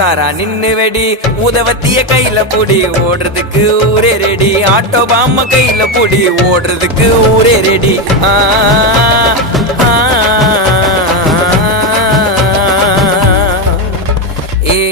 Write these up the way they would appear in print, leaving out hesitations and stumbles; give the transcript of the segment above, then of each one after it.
உசாரா நின்னு வெடி உதவத்திய கையில புடி ஓடுறதுக்கு ஊரே ரெடி ஆட்டோ பாம கையில புடி ஓடுறதுக்கு ஊரே ரெடி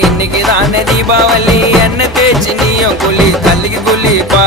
இன்னைக்கு தானே தீபாவளி என்ன தேய்ச்சி நீயும் குளி தள்ளிக்கு குளிப்பா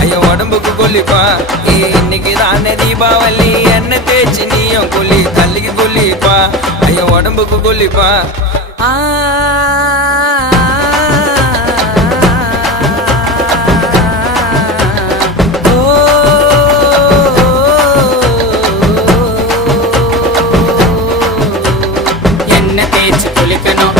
ஐயோ உடம்புக்கு குளிப்பா இன்னைக்கு தானே தீபாவளி என்ன தேய்ச்சி நீயும் குளி தள்ளிக்கு குளிப்பா ஐயோ உடம்புக்கு குளிப்பா